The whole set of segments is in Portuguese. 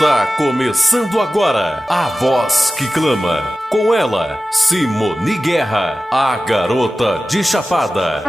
Está começando agora a Voz que Clama. Com ela, Simone Guerra, a garota de Chapada.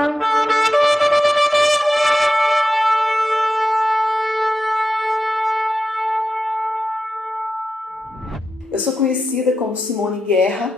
Eu sou conhecida como Simone Guerra,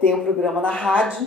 tenho um programa na rádio.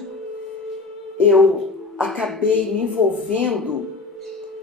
Eu acabei me envolvendo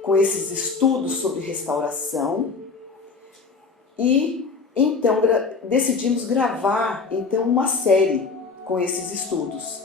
com esses estudos sobre restauração e então decidimos gravar uma série com esses estudos.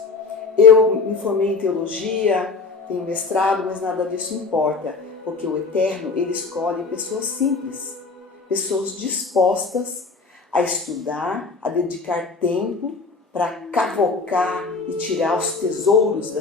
Eu me formei em teologia, tenho mestrado, mas nada disso importa, porque o Eterno, Ele escolhe pessoas simples, pessoas dispostas a estudar, a dedicar tempo para cavocar e tirar os tesouros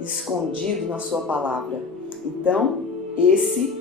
escondidos na sua palavra. Então, esse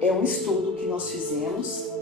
é um estudo que nós fizemos.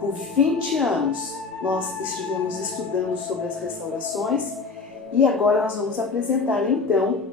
Por 20 anos, nós estivemos estudando sobre as restaurações e agora nós vamos apresentar, então,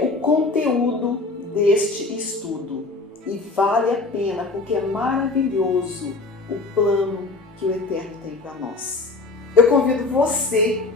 o conteúdo deste estudo. E vale a pena, porque é maravilhoso o plano que o Eterno tem para nós. Eu convido você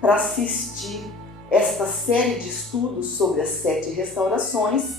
para assistir esta série de estudos sobre as 7 restaurações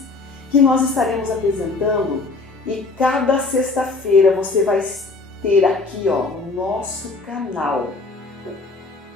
que nós estaremos apresentando, e cada sexta-feira você vai ter aqui no nosso canal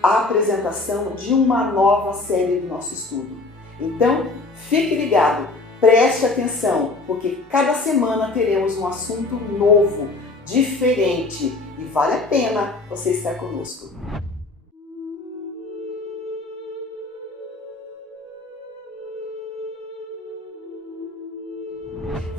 a apresentação de uma nova série do nosso estudo. Então, fique ligado, preste atenção, porque cada semana teremos um assunto novo, diferente, e vale a pena você estar conosco.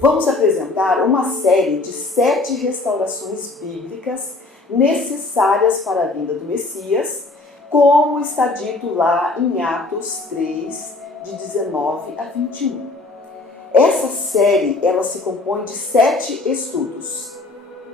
Vamos apresentar uma série de 7 restaurações bíblicas necessárias para a vinda do Messias, como está dito lá em Atos 3, de 19 a 21. Essa série ela se compõe de 7 estudos.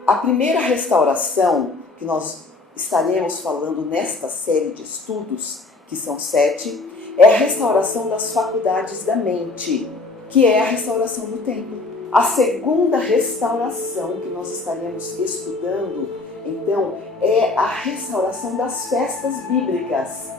A primeira restauração que nós estaremos falando nesta série de estudos, que são 7, é a restauração das faculdades da mente, que é a restauração do templo. A segunda restauração que nós estaremos estudando, então, é a restauração das festas bíblicas,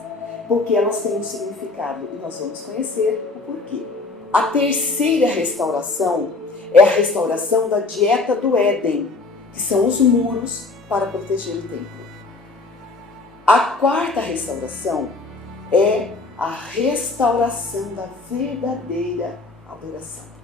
porque elas têm um significado e nós vamos conhecer o porquê. A terceira restauração é a restauração da dieta do Éden, que são os muros para proteger o templo. A quarta restauração é a restauração da verdadeira adoração.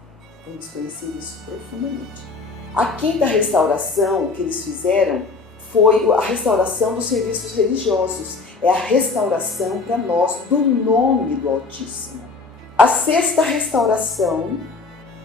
Vamos conhecer isso profundamente. A quinta restauração que eles fizeram foi a restauração dos serviços religiosos. É a restauração para nós do nome do Altíssimo. A sexta restauração,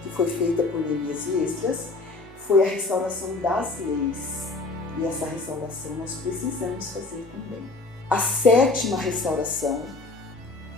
que foi feita por Neemias e Esdras, foi a restauração das leis. E essa restauração nós precisamos fazer também. A sétima restauração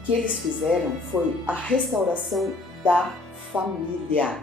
que eles fizeram foi a restauração da família.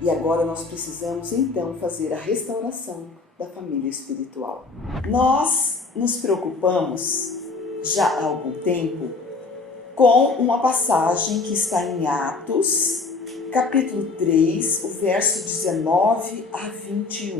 E agora nós precisamos então fazer a restauração da família espiritual. Nós nos preocupamos já há algum tempo com uma passagem que está em Atos, capítulo 3, o verso 19 a 21.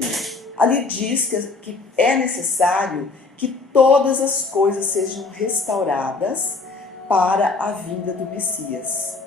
Ali diz que é necessário que todas as coisas sejam restauradas para a vinda do Messias.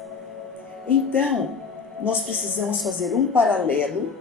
Então, nós precisamos fazer um paralelo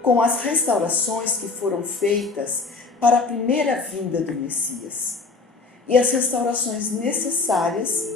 com as restaurações que foram feitas para a primeira vinda do Messias e as restaurações necessárias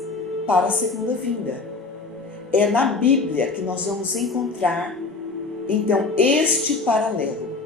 para a segunda vinda. É na Bíblia que nós vamos encontrar, então, este paralelo.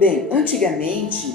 Bem, antigamente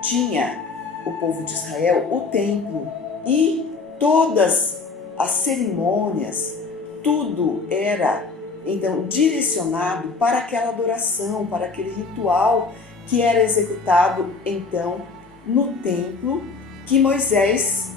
tinha o povo de Israel o templo e todas as cerimônias, tudo era então direcionado para aquela adoração, para aquele ritual que era executado então no templo que Moisés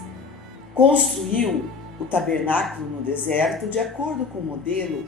construiu o tabernáculo no deserto de acordo com o modelo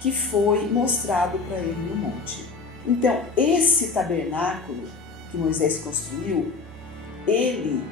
que foi mostrado para ele no monte. Então, esse tabernáculo que Moisés construiu, ele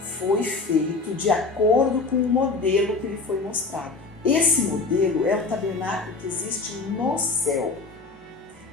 foi feito de acordo com o modelo que lhe foi mostrado. Esse modelo é o tabernáculo que existe no céu.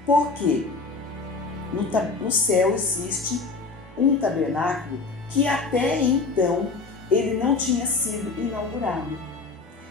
Por quê? no céu existe um tabernáculo que até então ele não tinha sido inaugurado.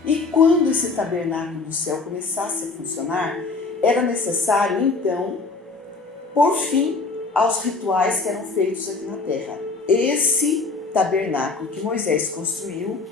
E quando esse tabernáculo do céu começasse a funcionar, era necessário então por fim aos rituais que eram feitos aqui na terra. Esse tabernáculo que Moisés construiu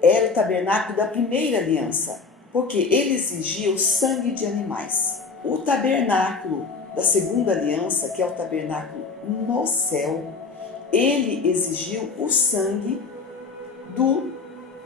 era o tabernáculo da primeira aliança, porque ele exigia o sangue de animais. O tabernáculo da segunda aliança, que é o tabernáculo no céu, ele exigiu o sangue do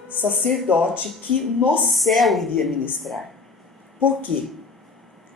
sacerdote que no céu iria ministrar. Por quê?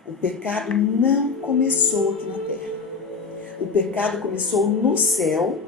O pecado não começou aqui na terra. O pecado começou no céu,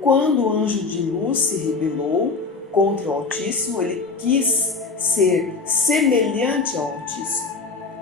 quando o anjo de luz se rebelou contra o Altíssimo. Ele quis ser semelhante ao Altíssimo.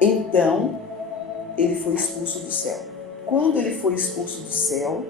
Então, ele foi expulso do céu. Quando ele foi expulso do céu,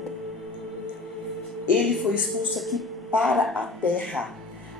ele foi expulso aqui para a terra.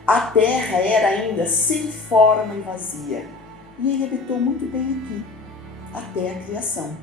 A terra era ainda sem forma e vazia. E ele habitou muito bem aqui, até a criação.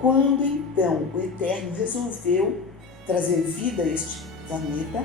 Quando então o Eterno resolveu trazer vida a este planeta,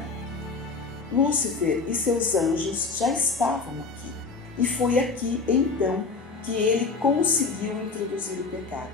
Lúcifer e seus anjos já estavam aqui. E foi aqui então que ele conseguiu introduzir o pecado.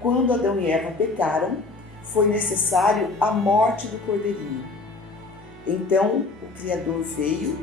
Quando Adão e Eva pecaram, foi necessário a morte do cordeirinho. Então o Criador veio,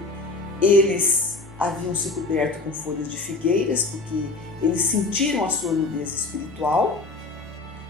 eles haviam se coberto com folhas de figueiras, porque eles sentiram a sua nudez espiritual,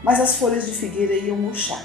mas as folhas de figueira iam murchar.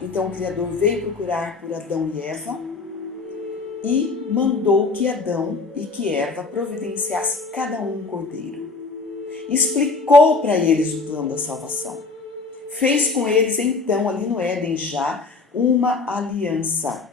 Então o Criador veio procurar por Adão e Eva e mandou que Adão e que Eva providenciassem cada um cordeiro. Explicou para eles o plano da salvação. Fez com eles então, ali no Éden já, uma aliança.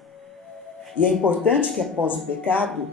E é importante que após o pecado,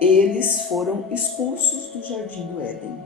eles foram expulsos do jardim do Éden.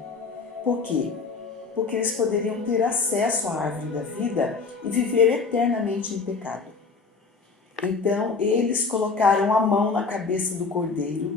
Por quê? Porque eles poderiam ter acesso à árvore da vida e viver eternamente em pecado. Então, eles colocaram a mão na cabeça do cordeiro,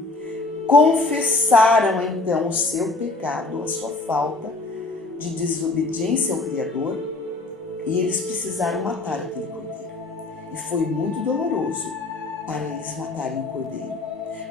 confessaram então o seu pecado, a sua falta de desobediência ao Criador, e eles precisaram matar aquele cordeiro. E foi muito doloroso para eles matarem o cordeiro.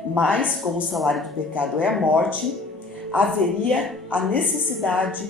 Mas, como o salário do pecado é a morte, haveria a necessidade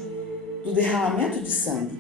do derramamento de sangue.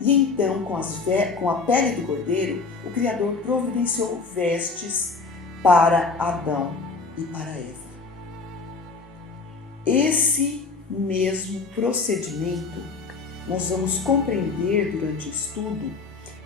E então, com a pele do cordeiro, o Criador providenciou vestes para Adão e para Eva. Esse mesmo procedimento nós vamos compreender durante o estudo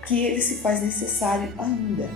que ele se faz necessário ainda.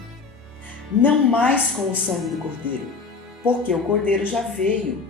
Não mais com o sangue do cordeiro, porque o cordeiro já veio.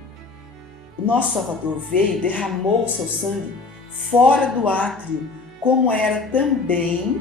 O nosso Salvador veio, derramou o seu sangue fora do átrio, como era também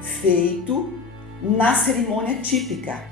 feito na cerimônia típica.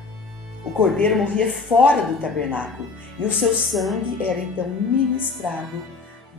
O cordeiro morria fora do tabernáculo e o seu sangue era então ministrado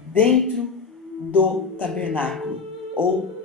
dentro do tabernáculo ou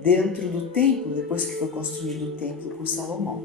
dentro do templo, depois que foi construído o templo por Salomão.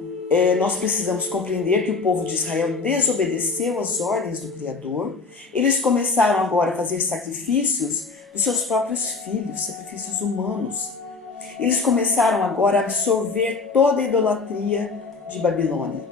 Nós precisamos compreender que o povo de Israel desobedeceu às ordens do Criador. Eles começaram agora a fazer sacrifícios dos seus próprios filhos, sacrifícios humanos. Eles começaram agora a absorver toda a idolatria de Babilônia.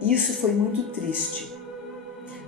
Isso foi muito triste.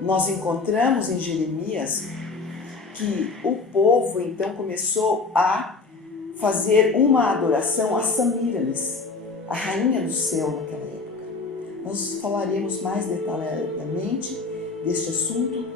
Nós encontramos em Jeremias que o povo então começou a fazer uma adoração a Semíramis, a rainha do céu naquela época. Nós falaremos mais detalhadamente deste assunto,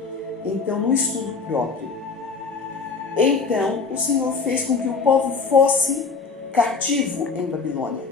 então, no estudo próprio. Então, o Senhor fez com que o povo fosse cativo em Babilônia.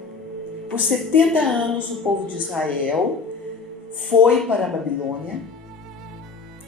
Por 70 anos, o povo de Israel foi para a Babilônia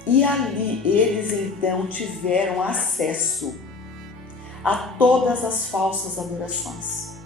e ali eles então tiveram acesso a todas as falsas adorações.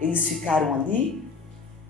Eles ficaram ali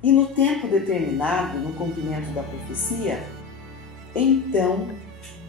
e no tempo determinado, no cumprimento da profecia, então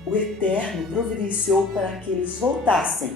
o Eterno providenciou para que eles voltassem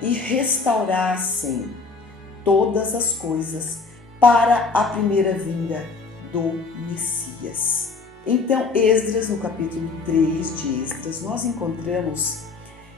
e restaurassem todas as coisas para a primeira vinda do Messias. Então, Esdras, no capítulo 3 de Esdras, nós encontramos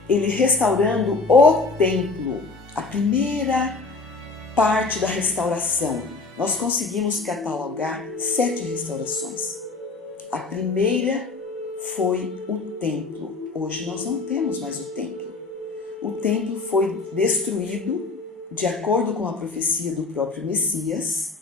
ele restaurando o templo, a primeira parte da restauração. Nós conseguimos catalogar 7 restaurações. A primeira foi o templo. Hoje nós não temos mais o templo. O templo foi destruído de acordo com a profecia do próprio Messias,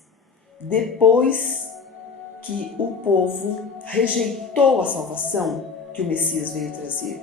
depois que o povo rejeitou a salvação que o Messias veio trazer.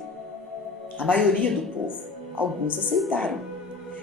A maioria do povo, alguns aceitaram.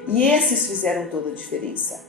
E esses fizeram toda a diferença.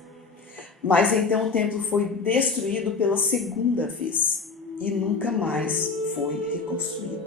Mas então o templo foi destruído pela segunda vez e nunca mais foi reconstruído.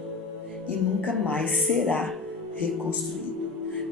E nunca mais será reconstruído.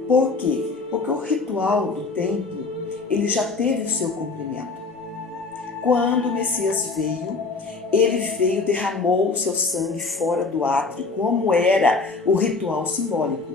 Por quê? Porque o ritual do templo, ele já teve o seu cumprimento. Quando o Messias veio, ele veio, derramou o seu sangue fora do átrio, como era o ritual simbólico.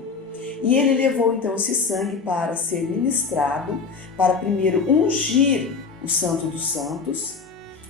E ele levou então esse sangue para ser ministrado, para primeiro ungir o Santo dos Santos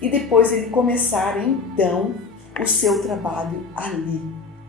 e depois ele começar então o seu trabalho ali,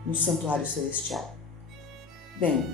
no Santuário Celestial. Bem,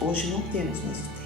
hoje não temos mais o templo.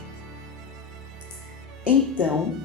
Então,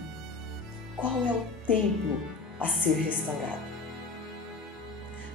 qual é o templo a ser restaurado?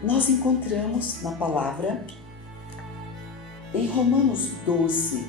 Nós encontramos na palavra, em Romanos 12,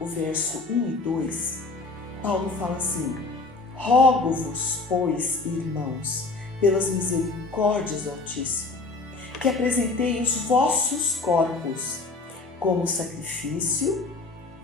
o verso 1 e 2, Paulo fala assim: rogo-vos, pois, irmãos, pelas misericórdias do Altíssimo, que apresentei os vossos corpos como sacrifício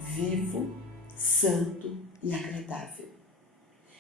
vivo, santo e agradável,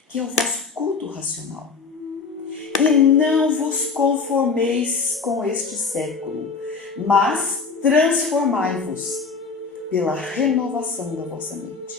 que é o vosso culto racional. E não vos conformeis com este século, mas transformai-vos pela renovação da vossa mente,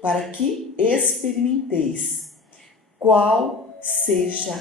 para que experimenteis qual seja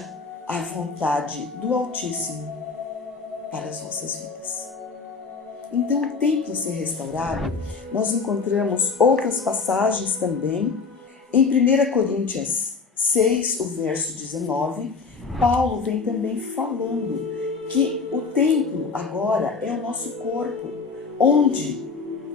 a vontade do Altíssimo para as vossas vidas. Então, o templo ser restaurado, nós encontramos outras passagens também. Em 1 Coríntios 6, o verso 19, Paulo vem também falando que o templo agora é o nosso corpo, onde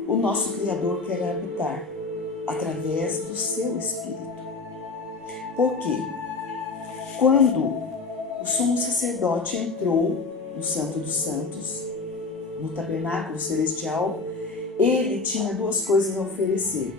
o nosso Criador quer habitar, através do seu Espírito. Porque quando o sumo sacerdote entrou no Santo dos Santos, no tabernáculo celestial, ele tinha 2 coisas a oferecer.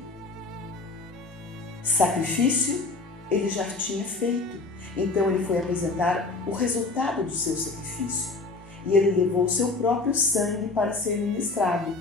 Sacrifício, ele já tinha feito. Então ele foi apresentar o resultado do seu sacrifício. E ele levou o seu próprio sangue para ser ministrado.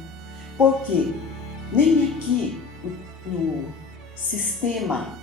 Porque nem aqui no sistema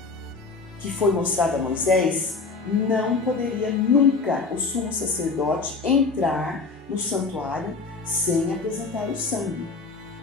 que foi mostrado a Moisés, não poderia nunca o sumo sacerdote entrar no santuário sem apresentar o sangue.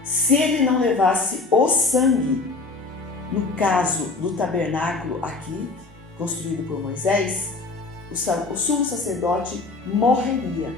Se ele não levasse o sangue, no caso do tabernáculo aqui, construído por Moisés, o sumo sacerdote morreria.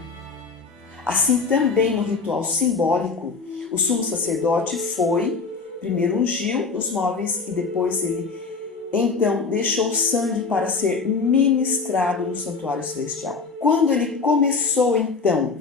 Assim também no ritual simbólico, o sumo sacerdote foi, primeiro ungiu os móveis e depois ele então deixou o sangue para ser ministrado no santuário celestial. Quando ele começou então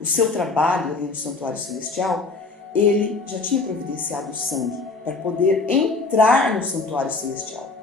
o seu trabalho ali no santuário celestial, ele já tinha providenciado o sangue para poder entrar no santuário celestial.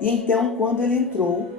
E então, quando ele entrou,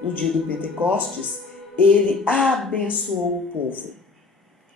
no dia do Pentecostes, ele abençoou o povo.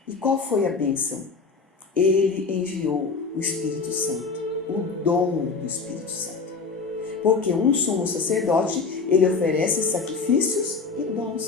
E qual foi a bênção? Ele enviou o Espírito Santo, o dom do Espírito Santo. Porque um sumo sacerdote, ele oferece sacrifícios e dons.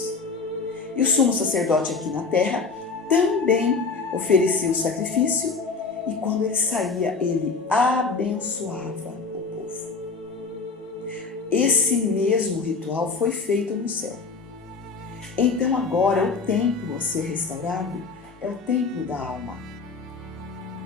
E o sumo sacerdote aqui na terra também oferecia o sacrifício e quando ele saía, ele abençoava o povo. Esse mesmo ritual foi feito no céu. Então agora o templo a ser restaurado é o templo da alma.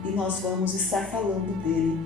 E nós vamos estar falando dele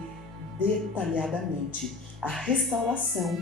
detalhadamente, a restauração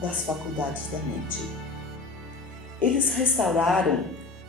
das faculdades da mente. Eles restauraram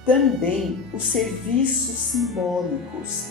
também os serviços simbólicos.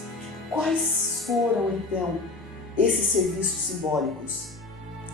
Quais foram então esses serviços simbólicos?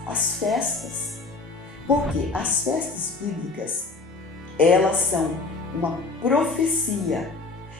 As festas. Porque as festas bíblicas, elas são uma profecia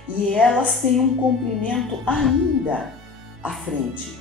e elas têm um cumprimento ainda à frente.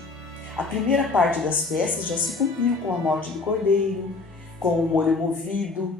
A primeira parte das festas já se cumpriu com a morte do cordeiro, com o molho movido,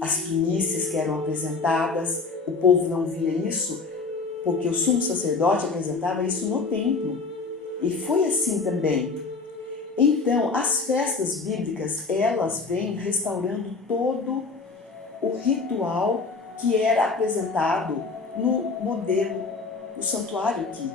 as primícias que eram apresentadas. O povo não via isso porque o sumo sacerdote apresentava isso no templo. E foi assim também. Então, as festas bíblicas, elas vêm restaurando todo o ritual que era apresentado no modelo, no santuário aqui.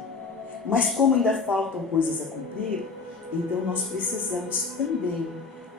Mas como ainda faltam coisas a cumprir, então nós precisamos também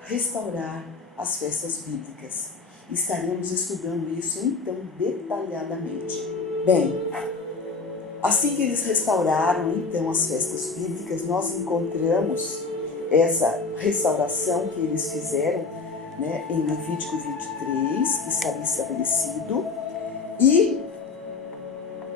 restaurar as festas bíblicas. Estaremos estudando isso então detalhadamente. Bem, assim que eles restauraram então as festas bíblicas, nós encontramos essa restauração que eles fizeram, né, em Levítico 23, que estava estabelecido, e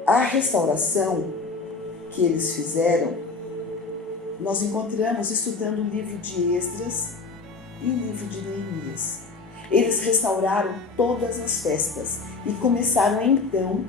a restauração que eles fizeram, nós encontramos estudando o livro de Esdras e o livro de Neemias. Eles restauraram todas as festas e começaram então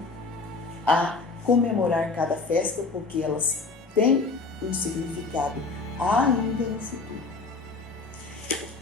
a comemorar cada festa, porque elas têm um significado ainda no futuro.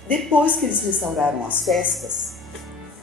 Depois que eles restauraram as festas,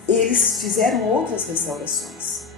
eles fizeram outras restaurações.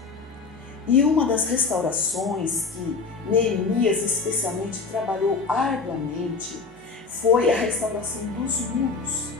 E uma das restaurações que Neemias especialmente trabalhou arduamente foi a restauração dos muros.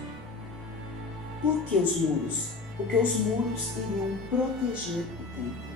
Por que os muros? Porque os muros iriam proteger o templo.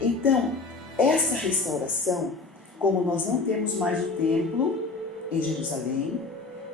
Então, essa restauração, como nós não temos mais o templo em Jerusalém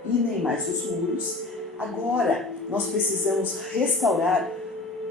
e nem mais os muros, agora nós precisamos restaurar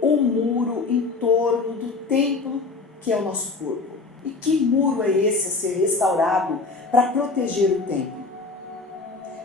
o muro em torno do templo, que é o nosso corpo. E que muro é esse a ser restaurado para proteger o templo?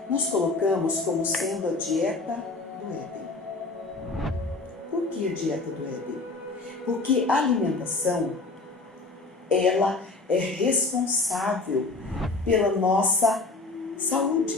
Nós colocamos como sendo a dieta do Éden. Por que a dieta do Éden? Porque a alimentação, ela é responsável pela nossa saúde.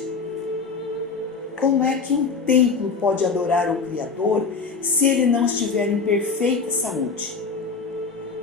Como é que um templo pode adorar o Criador se ele não estiver em perfeita saúde?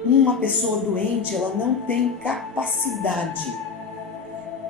Uma pessoa doente, ela não tem capacidade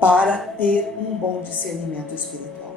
para ter um bom discernimento espiritual.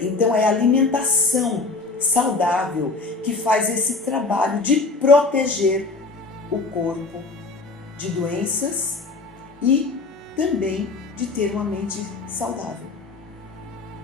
Então é a alimentação saudável que faz esse trabalho de proteger o corpo de doenças e também de ter uma mente saudável.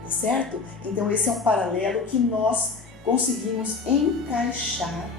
Tá certo? Então esse é um paralelo que nós conseguimos encaixar,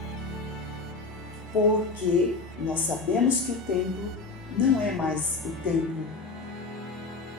porque nós sabemos que o templo não é mais o templo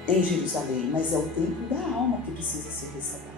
em Jerusalém, mas é o templo da alma que precisa ser restaurado.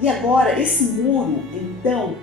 E agora, esse muro, então,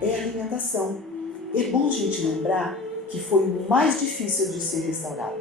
é a alimentação. É bom a gente lembrar que foi o mais difícil de ser restaurado.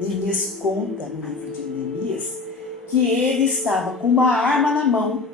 Neemias conta no livro de Neemias que ele estava com uma arma na mão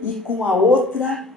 e com a outra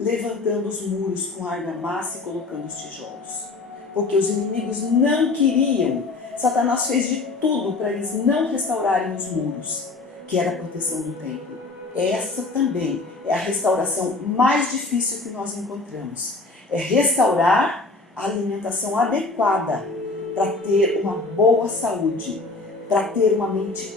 levantando os muros com argamassa e colocando os tijolos. Porque os inimigos não queriam. Satanás fez de tudo para eles não restaurarem os muros, que era a proteção do templo. Essa também é a restauração mais difícil que nós encontramos. É restaurar a alimentação adequada para ter uma boa saúde, para ter uma mente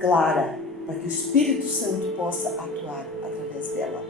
clara, para que o Espírito Santo possa atuar através dela.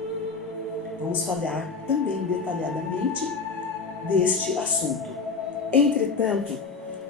Vamos falar também detalhadamente deste assunto. Entretanto,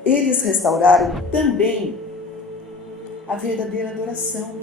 eles restauraram também a verdadeira adoração.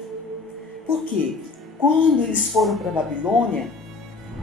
Por quê? Quando eles foram para a Babilônia,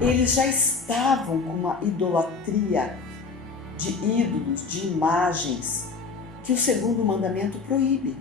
eles já estavam com uma idolatria de ídolos, de imagens, que o segundo mandamento proíbe.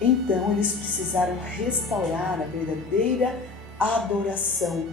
Então, eles precisaram restaurar a verdadeira adoração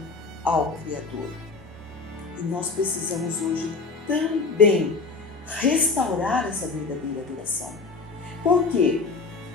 ao Criador. E nós precisamos hoje também restaurar essa verdadeira adoração. Por quê?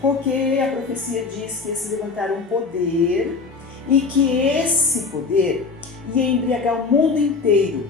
Porque a profecia diz que ia se levantar um poder e que esse poder ia embriagar o mundo inteiro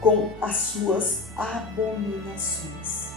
com as suas abominações.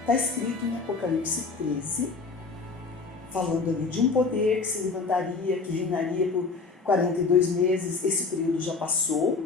Está escrito em Apocalipse 13, falando ali de um poder que se levantaria, que reinaria por 42 meses. Esse período já passou,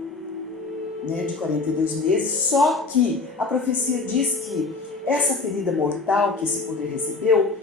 né, de 42 meses, só que a profecia diz que essa ferida mortal que esse poder recebeu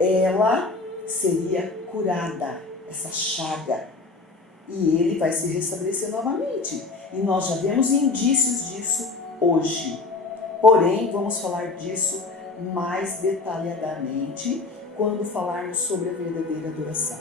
ela seria curada, essa chaga, e ele vai se restabelecer novamente. E nós já vemos indícios disso hoje. Porém, vamos falar disso mais detalhadamente quando falarmos sobre a verdadeira adoração.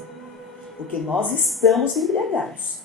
Porque nós estamos embriagados.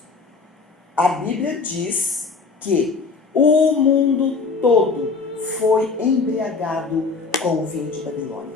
A Bíblia diz que o mundo todo foi embriagado com o vinho de Babilônia.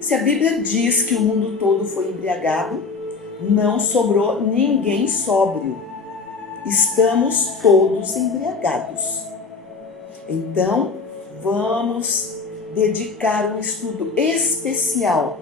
Se a Bíblia diz que o mundo todo foi embriagado, não sobrou ninguém sóbrio. Estamos todos embriagados. Então, vamos dedicar um estudo especial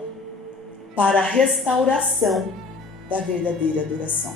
para a restauração da verdadeira adoração.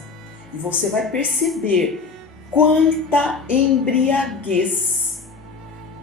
E você vai perceber quanta embriaguez,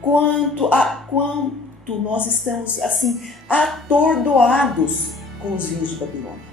quanto nós estamos assim atordoados com os vinhos de Babilônia.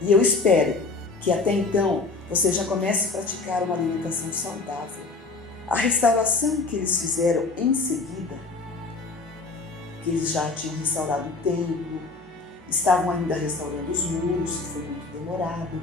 E eu espero que até então você já comece a praticar uma alimentação saudável. A restauração que eles fizeram em seguida, que eles já tinham restaurado o templo, estavam ainda restaurando os muros, que foi muito demorado.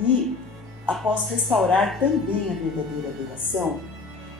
E após restaurar também a verdadeira adoração,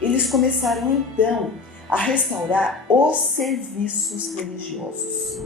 eles começaram então a restaurar os serviços religiosos.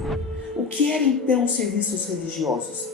O que eram então os serviços religiosos?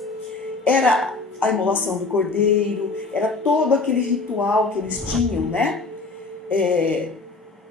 Era a imolação do cordeiro, era todo aquele ritual que eles tinham, né?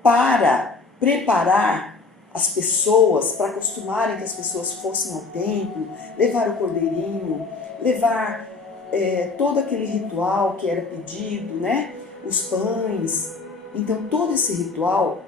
Para preparar as pessoas, para acostumarem que as pessoas fossem ao templo, levar o cordeirinho, levar todo aquele ritual que era pedido, né? Os pães. Então todo esse ritual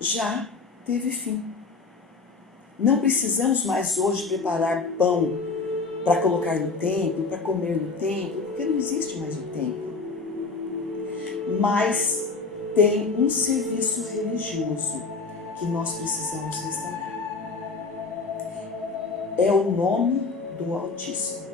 já teve fim. Não precisamos mais hoje preparar pão para colocar no templo, para comer no templo, porque não existe mais o templo. Mas tem um serviço religioso que nós precisamos restaurar. É o nome do Altíssimo.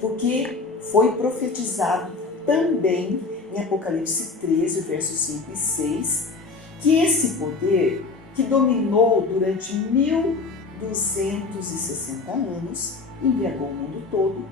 Porque foi profetizado também em Apocalipse 13, versos 5 e 6, que esse poder que dominou durante 1260 anos, embriagou o mundo todo,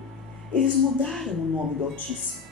eles mudaram o nome do Altíssimo.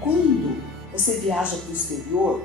Quando você viaja para o exterior,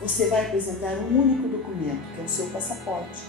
você vai apresentar um único documento, que é o seu passaporte.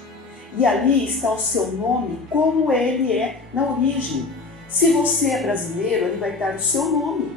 E ali está o seu nome como ele é na origem. Se você é brasileiro, ele vai dar o seu nome.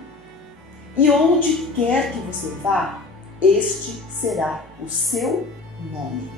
E onde quer que você vá, este será o seu nome.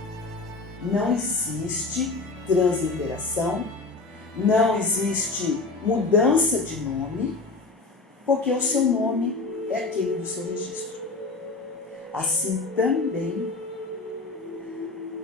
Não existe transliteração, não existe mudança de nome, porque o seu nome é aquele do seu registro. Assim também,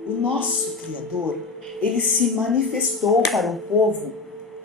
o nosso Criador, ele se manifestou para o povo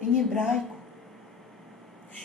em hebraico.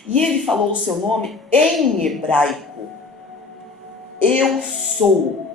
E ele falou o seu nome em hebraico. Eu sou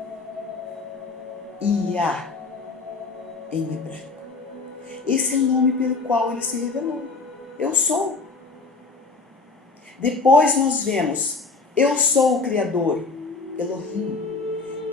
Iá, em hebraico. Esse é o nome pelo qual ele se revelou. Eu sou. Depois nós vemos, eu sou o Criador, Elohim,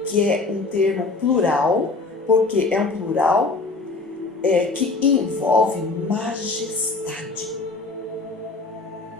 que é um termo plural, porque é um plural que envolve majestade,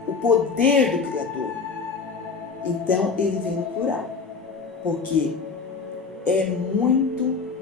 o poder do Criador. Então ele vem no plural, porque é muito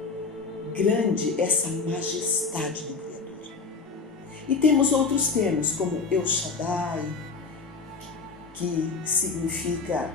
grande essa majestade do Criador. E temos outros termos, como El Shaddai, que significa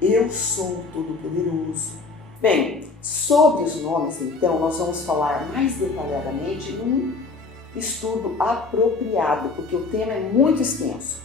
eu sou todo-poderoso. Bem, sobre os nomes, então, nós vamos falar mais detalhadamente num estudo apropriado, porque o tema é muito extenso,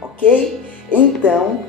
ok? Então,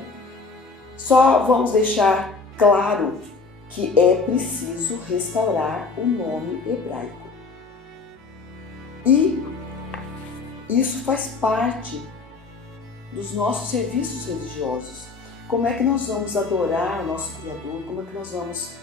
só vamos deixar claro que é preciso restaurar o nome hebraico. E isso faz parte dos nossos serviços religiosos. Como é que nós vamos adorar o nosso Criador? Como é que nós vamos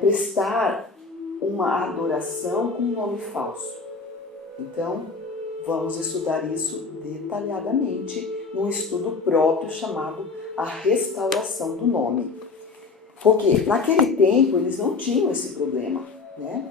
prestar uma adoração com um nome falso? Então, vamos estudar isso detalhadamente num estudo próprio chamado A Restauração do Nome. Porque naquele tempo eles não tinham esse problema. né?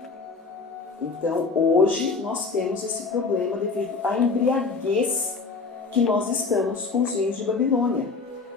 Então, hoje nós temos esse problema devido à embriaguez que nós estamos com os vinhos de Babilônia.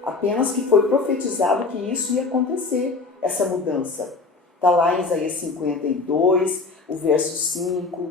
Apenas que foi profetizado que isso ia acontecer, essa mudança. Está lá em Isaías 52, o verso 5,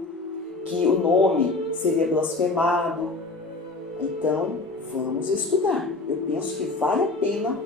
que o nome seria blasfemado. Então, vamos estudar. Eu penso que vale a pena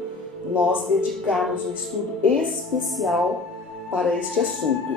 nós dedicarmos um estudo especial para este assunto.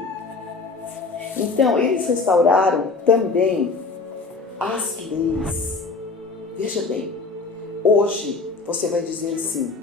Então, eles restauraram também as leis. Veja bem, hoje você vai dizer assim,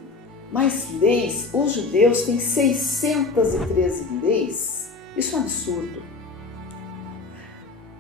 mas leis, os judeus têm 613 leis? Isso é um absurdo.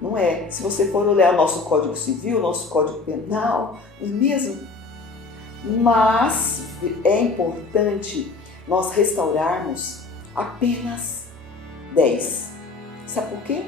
Não é? Se você for olhar o nosso Código Civil, nosso Código Penal, não é mesmo? Mas é importante nós restaurarmos apenas 10. Sabe por quê?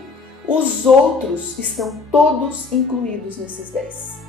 Os outros estão todos incluídos nesses 10.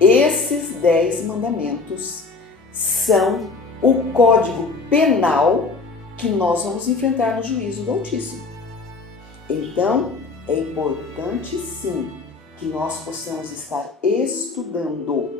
Esses 10 mandamentos são o código penal que nós vamos enfrentar no juízo do Altíssimo. Então, é importante sim que nós possamos estar estudando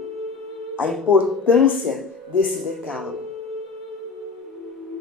a importância desse decálogo.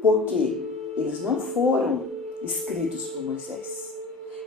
Porque eles não foram escritos por Moisés.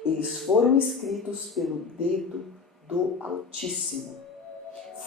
Eles foram escritos pelo dedo do Altíssimo.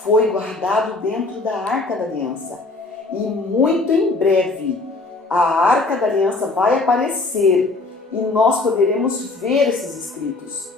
Foi guardado dentro da Arca da Aliança. E muito em breve a Arca da Aliança vai aparecer e nós poderemos ver esses escritos.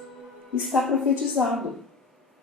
Está profetizado.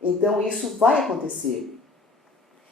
Então isso vai acontecer.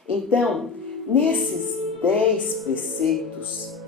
Então, nesses 10 preceitos,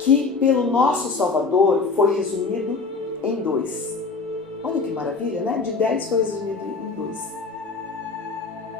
que pelo nosso Salvador foi resumido em 2. Olha que maravilha, né? De 10 foi resumido em 2.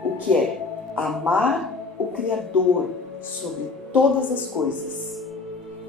O que é? Amar o Criador sobre todas as coisas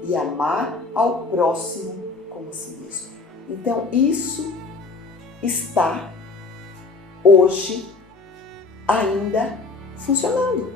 e amar ao próximo como a si mesmo. Então, isso está hoje ainda funcionando.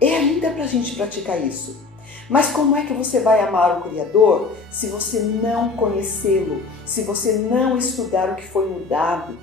É ainda para a gente praticar isso. Mas como é que você vai amar o Criador se você não conhecê-lo, se você não estudar o que foi mudado,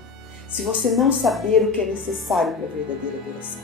se você não saber o que é necessário para a verdadeira adoração?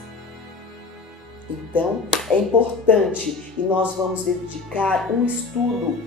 Então, é importante e nós vamos dedicar um estudo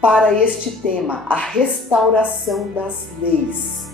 para este tema, a restauração das leis.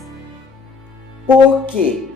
Por quê?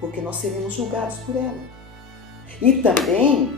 Porque nós seremos julgados por ela. E também,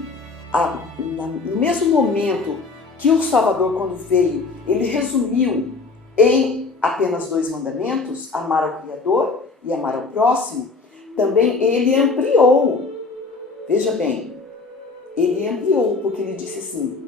no mesmo momento que o Salvador, quando veio, ele resumiu em apenas 2 mandamentos, amar ao Criador e amar ao próximo, também ele ampliou. Veja bem, ele ampliou, porque ele disse assim,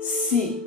se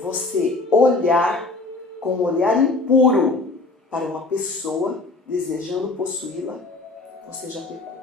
você olhar com um olhar impuro para uma pessoa, desejando possuí-la, você já pecou.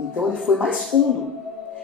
Então ele foi mais fundo.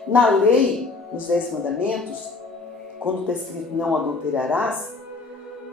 Na lei, nos 10 mandamentos, quando está escrito não adulterarás,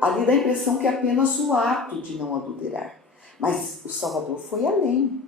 ali dá a impressão que é apenas o ato de não adulterar. Mas o Salvador foi além.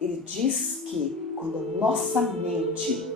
Ele diz que quando a nossa mente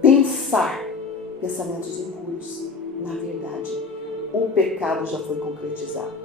pensar pensamentos impuros, na verdade, o pecado já foi concretizado.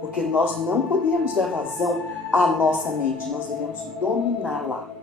Porque nós não podemos dar vazão à nossa mente, nós devemos dominá-la.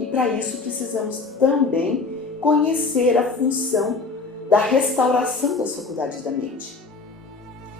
E para isso precisamos também conhecer a função da restauração das faculdades da mente.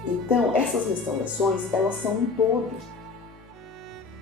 Então, essas restaurações, elas são um todo.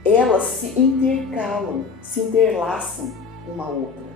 Elas se intercalam, se interlaçam uma à outra.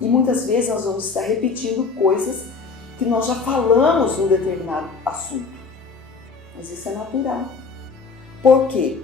E muitas vezes nós vamos estar repetindo coisas que nós já falamos num determinado assunto. Mas isso é natural. Por quê?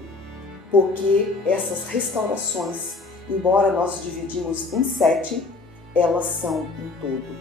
Porque essas restaurações, embora nós dividimos em 7, elas são um todo.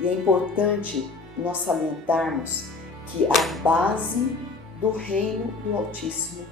E é importante nós salientarmos que a base do reino do Altíssimo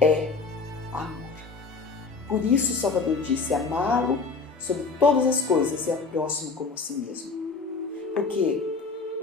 é amor. Por isso o Salvador disse, amá-lo sobre todas as coisas e ao próximo como a si mesmo. Porque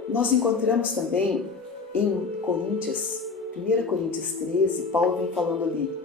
nós encontramos também em Coríntios, 1 Coríntios 13, Paulo vem falando ali,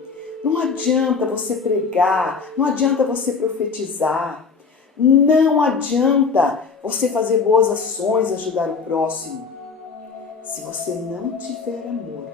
não adianta você pregar, não adianta você profetizar, não adianta você fazer boas ações, ajudar o próximo, Se você não tiver amor,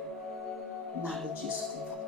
nada disso tem valor.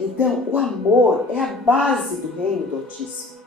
Então, o amor é a base do reino do Altíssimo.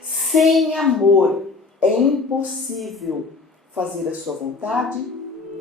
Sem amor, é impossível fazer a sua vontade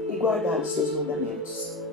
e guardar os seus mandamentos.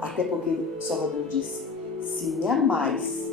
Até porque o Salvador disse: se me amais,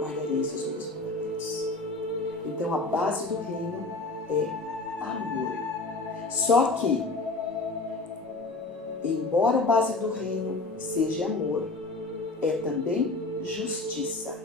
guardareis os meus mandamentos. Então, a base do reino é amor. Só que, embora a base do reino seja amor, é também justiça.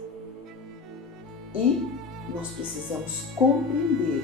E nós precisamos compreender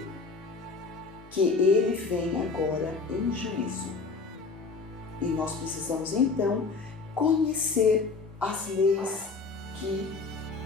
que ele vem agora em juízo. E nós precisamos então conhecer as leis que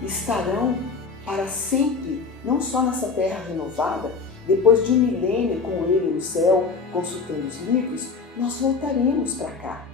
estarão para sempre, não só nessa terra renovada, depois de um milênio com ele no céu, consultando os livros, nós voltaremos para cá.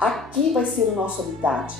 Aqui vai ser o nosso habitat.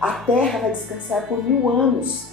A terra vai descansar por 1000 anos,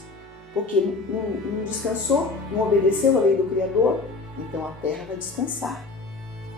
porque não descansou, não obedeceu a lei do Criador, então a terra vai descansar.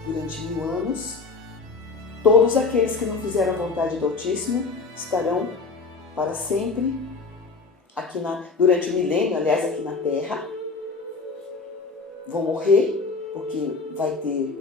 Durante 1000 anos, todos aqueles que não fizeram a vontade do Altíssimo estarão para sempre aqui durante o milênio, aliás, aqui na terra. Vão morrer, porque vai ter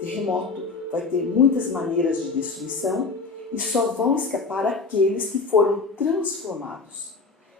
terremoto, vai ter muitas maneiras de destruição, e só vão escapar aqueles que foram transformados.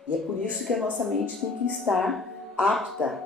E é por isso que a nossa mente tem que estar apta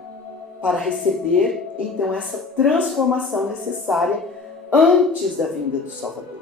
para receber, então, essa transformação necessária antes da vinda do Salvador.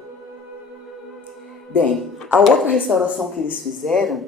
Bem, a outra restauração que eles fizeram,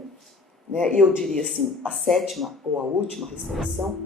e eu diria assim, a 7ª ou a última restauração,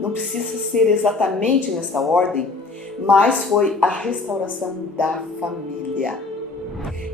não precisa ser exatamente nessa ordem, mas foi a restauração da família.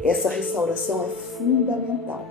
Essa restauração é fundamental.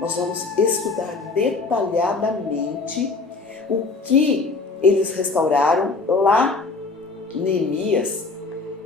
Nós vamos estudar detalhadamente o que eles restauraram. Lá, Neemias,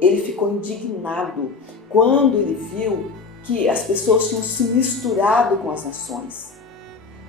ele ficou indignado quando ele viu que as pessoas tinham se misturado com as nações.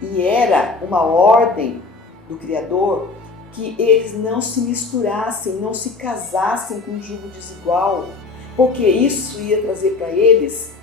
E era uma ordem do Criador que eles não se misturassem, não se casassem com um jugo desigual, porque isso ia trazer para eles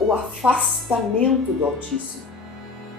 o afastamento do Altíssimo.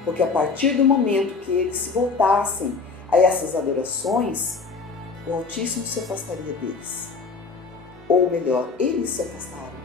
Porque a partir do momento que eles se voltassem a essas adorações, o Altíssimo se afastaria deles. Ou melhor, eles se afastaram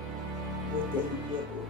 do Eterno Criador.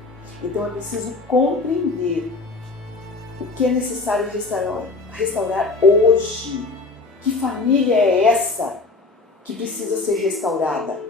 Então é preciso compreender o que é necessário restaurar hoje. Que família é essa que precisa ser restaurada?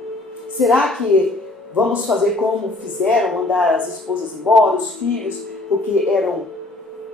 Será que vamos fazer como fizeram, mandar as esposas embora, os filhos, porque eram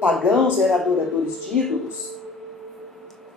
pagãos, eram adoradores de ídolos?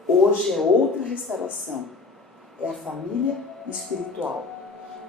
Hoje é outra restauração, é a família espiritual.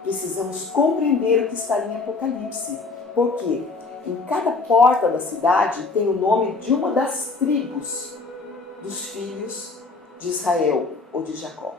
Precisamos compreender o que está em Apocalipse, porque em cada porta da cidade tem o nome de uma das tribos dos filhos de Israel ou de Jacó.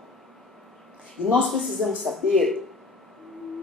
E nós precisamos saber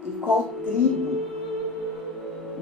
em qual tribo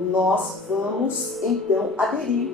nós vamos então aderir.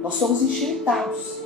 Nós somos enxertados,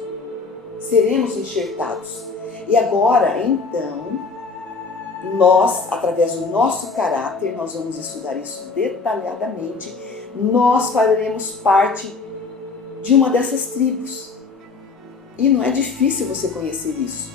seremos enxertados. E agora, então, nós, através do nosso caráter, nós vamos estudar isso detalhadamente, nós faremos parte de uma dessas tribos. E não é difícil você conhecer isso.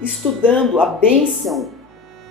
Estudando a bênção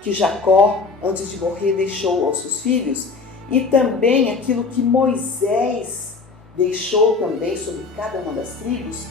que Jacó, antes de morrer, deixou aos seus filhos, e também aquilo que Moisés deixou também sobre cada uma das tribos,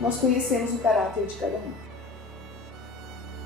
nós conhecemos o caráter de cada um.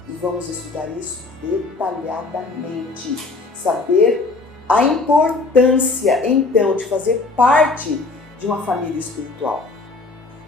E vamos estudar isso detalhadamente, saber a importância, então, de fazer parte de uma família espiritual.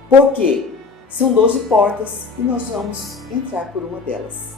Por quê? São 12 portas e nós vamos entrar por uma delas.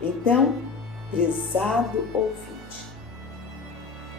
Então, prezado ouvinte,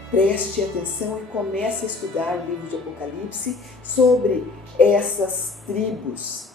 preste atenção e comece a estudar o livro de Apocalipse sobre essas tribos.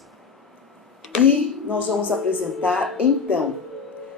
E nós vamos apresentar, então,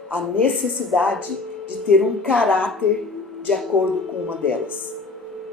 a necessidade de ter um caráter de acordo com uma delas.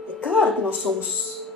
É claro que nós somos,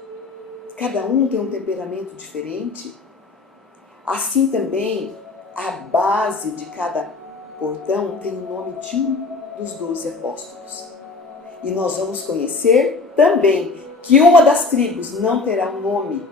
cada um tem um temperamento diferente. Assim também, a base de cada portão tem o nome de um dos 12 apóstolos. E nós vamos conhecer também que uma das tribos não terá um nome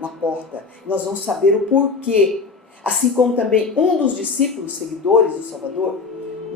na porta. Nós vamos saber o porquê. Assim como também um dos discípulos, seguidores do Salvador,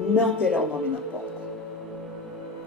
não terá um nome na porta.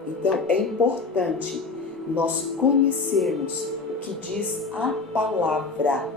Então é importante nós conhecermos o que diz a palavra.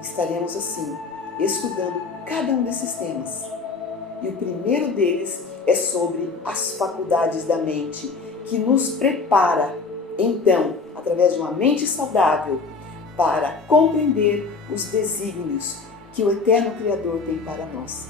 Estaremos assim, estudando cada um desses temas. E o primeiro deles é sobre as faculdades da mente, que nos prepara, então, através de uma mente saudável, para compreender os desígnios que o eterno Criador tem para nós.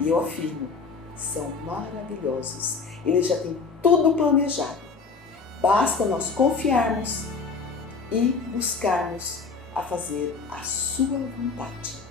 E eu afirmo, são maravilhosos. Ele já tem tudo planejado. Basta nós confiarmos e buscarmos a fazer a sua vontade.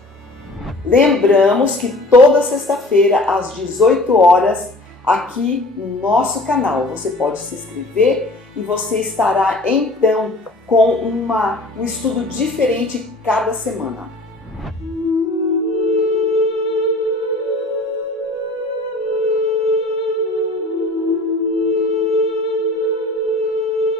Lembramos que toda sexta-feira, às 18 horas, aqui no nosso canal, você pode se inscrever e você estará então com um estudo diferente cada semana.